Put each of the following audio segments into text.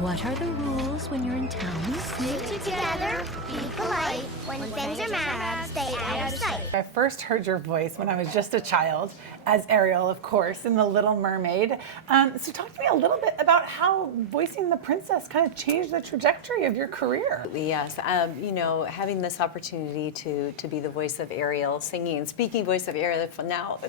What are the rules when you're in town? Stick together, be polite. When things are mad, stay out of sight. I first heard your voice when I was just a child, as Ariel, of course, in The Little Mermaid. So talk to me a little bit about how voicing the princess kind of changed the trajectory of your career. Yes, having this opportunity to be the voice of Ariel, singing and speaking voice of Ariel for now, I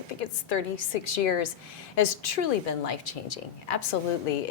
think it's 36 years, has truly been life-changing. Absolutely.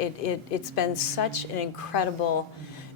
It's been such an incredible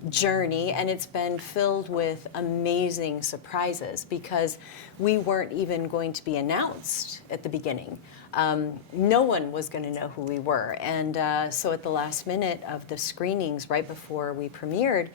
journey, and it's been filled with amazing surprises because we weren't even going to be announced at the beginning. No one was going to know who we were, and so at the last minute of the screenings, right before we premiered,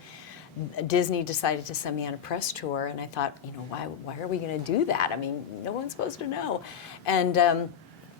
Disney decided to send me on a press tour, and I thought, why are we going to do that? I mean, no one's supposed to know. And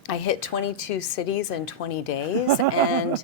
I hit 22 cities in 20 days, and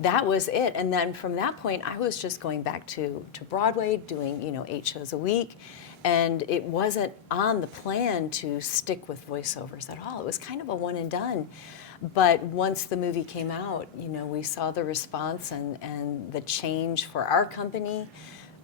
that was it. And then from that point, I was just going back to Broadway, doing 8 shows a week, and it wasn't on the plan to stick with voiceovers at all. It was kind of a one and done. But once the movie came out, we saw the response and the change for our company,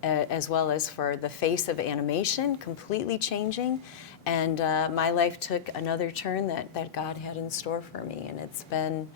as well as for the face of animation, completely changing. And my life took another turn that God had in store for me, and it's been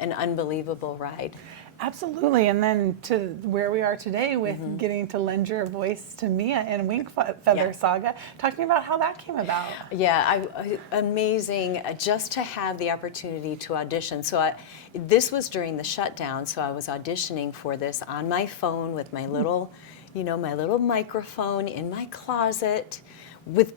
an unbelievable ride. Absolutely, and then to where we are today with getting to lend your voice to Mia in Wingfeather Saga. Talk to me about how that came about. Yeah, amazing just to have the opportunity to audition. So this was during the shutdown, so I was auditioning for this on my phone with my little, my little microphone in my closet with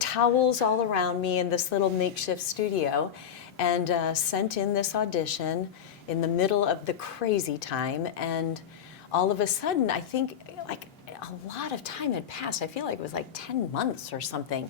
towels all around me in this little makeshift studio, and sent in this audition in the middle of the crazy time, and all of a sudden, I think like a lot of time had passed. I feel like it was like 10 months or something,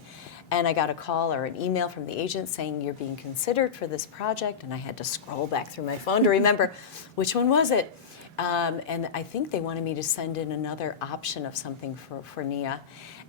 and I got a call or an email from the agent saying you're being considered for this project, and I had to scroll back through my phone to remember which one was it. And I think they wanted me to send in another option of something for Nia.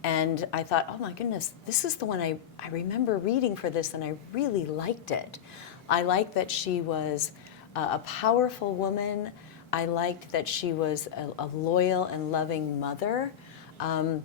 And I thought, oh my goodness, this is the one I remember reading for this, and I really liked it. I liked that she was a powerful woman. I liked that she was a loyal and loving mother. And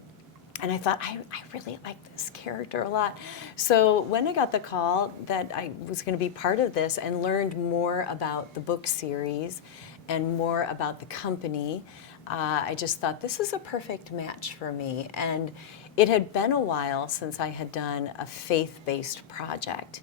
I thought, I really like this character a lot. So when I got the call that I was going to be part of this and learned more about the book series and more about the company, I just thought this is a perfect match for me. And it had been a while since I had done a faith-based project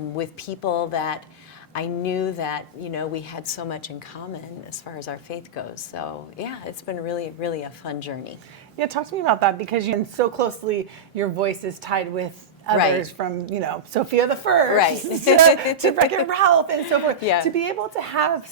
with people that I knew that, we had so much in common as far as our faith goes. So yeah, it's been really, really a fun journey. Yeah, talk to me about that, because and so closely your voice is tied with others, from Sophia the First, to Wreck-It Ralph and so forth. Yeah. To be able to have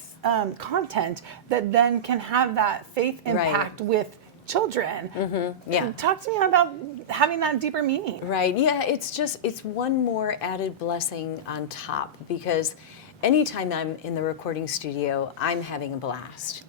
content that then can have that faith impact with children. Yeah. Talk to me about having that deeper meaning. Right. Yeah. It's one more added blessing on top, because anytime I'm in the recording studio, I'm having a blast.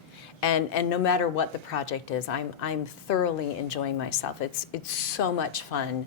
And no matter what the project is, I'm thoroughly enjoying myself. It's so much fun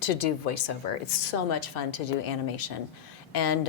to do voiceover. It's so much fun to do animation. And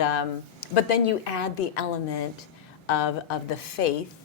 but then you add the element of the faith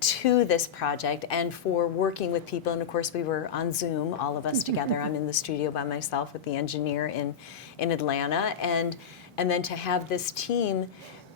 to this project, and for working with people. And of course, we were on Zoom, all of us together. I'm in the studio by myself with the engineer in Atlanta, and then to have this team,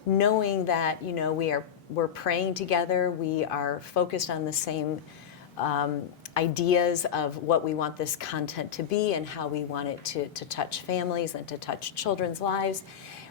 knowing that we're praying together, we are focused on the same ideas of what we want this content to be and how we want it to touch families and to touch children's lives,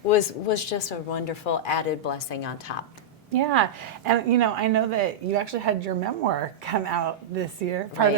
was just a wonderful added blessing on top. Yeah, and I know that you actually had your memoir come out this year, part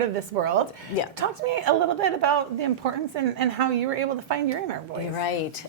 of This World. Yeah. Talk to me a little bit about the importance and how you were able to find your inner voice. Right.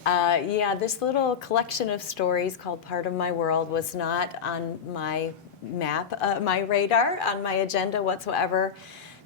This little collection of stories called Part of My World was not on my map, my radar, on my agenda whatsoever.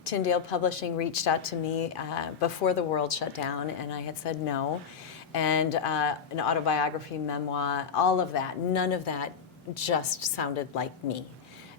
Tyndale Publishing reached out to me before the world shut down, and I had said no. And an autobiography, memoir, all of that, none of that just sounded like me.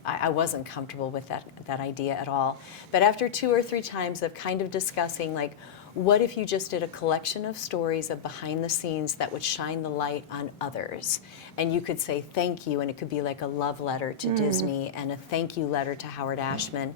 I wasn't comfortable with that idea at all. But after 2 or 3 times of kind of discussing, like, what if you just did a collection of stories of behind the scenes that would shine the light on others? And you could say thank you, and it could be like a love letter to Disney and a thank you letter to Howard Ashman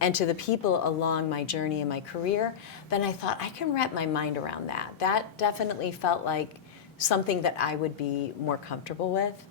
and to the people along my journey in my career. Then I thought, I can wrap my mind around that. That definitely felt like something that I would be more comfortable with.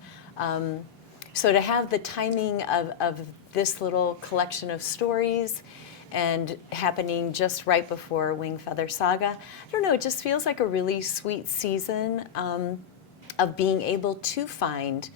So to have the timing of this little collection of stories and happening just right before Wingfeather Saga, I don't know, it just feels like a really sweet season of being able to find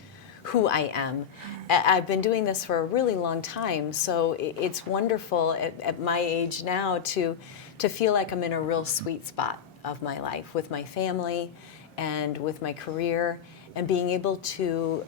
who I am. I've been doing this for a really long time, so it's wonderful at my age now to feel like I'm in a real sweet spot of my life with my family and with my career, and being able to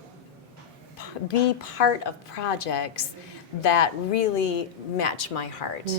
be part of projects that really match my heart.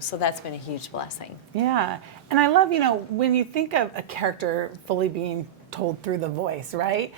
So that's been a huge blessing. Yeah, and I love, when you think of a character fully being told through the voice, right?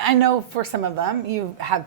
I know for some of them you have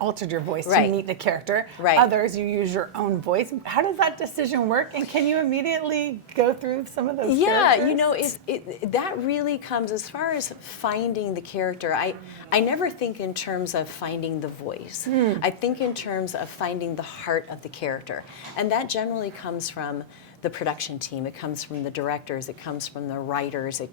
altered your voice to meet the character. Right. Others you use your own voice. How does that decision work? And can you immediately go through some of those characters? That really comes as far as finding the character. I never think in terms of finding the voice. I think in terms of finding the heart of the character. And that generally comes from the production team. It comes from the directors. It comes from the writers. It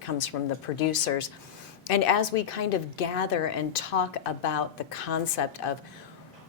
comes from the producers. And as we kind of gather and talk about the concept of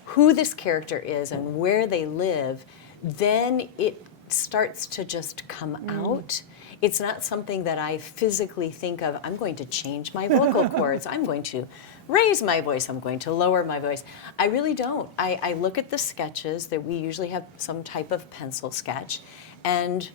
who this character is and where they live, then it starts to just come out. It's not something that I physically think of, I'm going to change my vocal cords, I'm going to raise my voice, I'm going to lower my voice. I really don't. I look at the sketches that we usually have some type of pencil sketch, and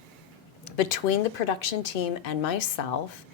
between the production team and myself,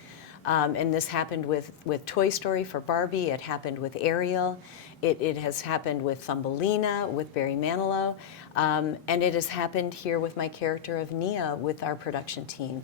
and this happened with Toy Story for Barbie, it happened with Ariel, it has happened with Thumbelina, with Barry Manilow, and it has happened here with my character of Nia with our production team.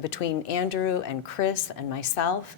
Between Andrew and Chris and myself,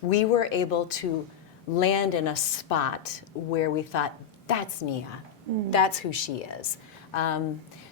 we were able to land in a spot where we thought, that's Nia, that's who she is.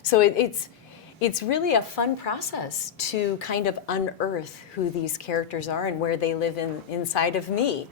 So it's really a fun process to kind of unearth who these characters are and where they live inside of me,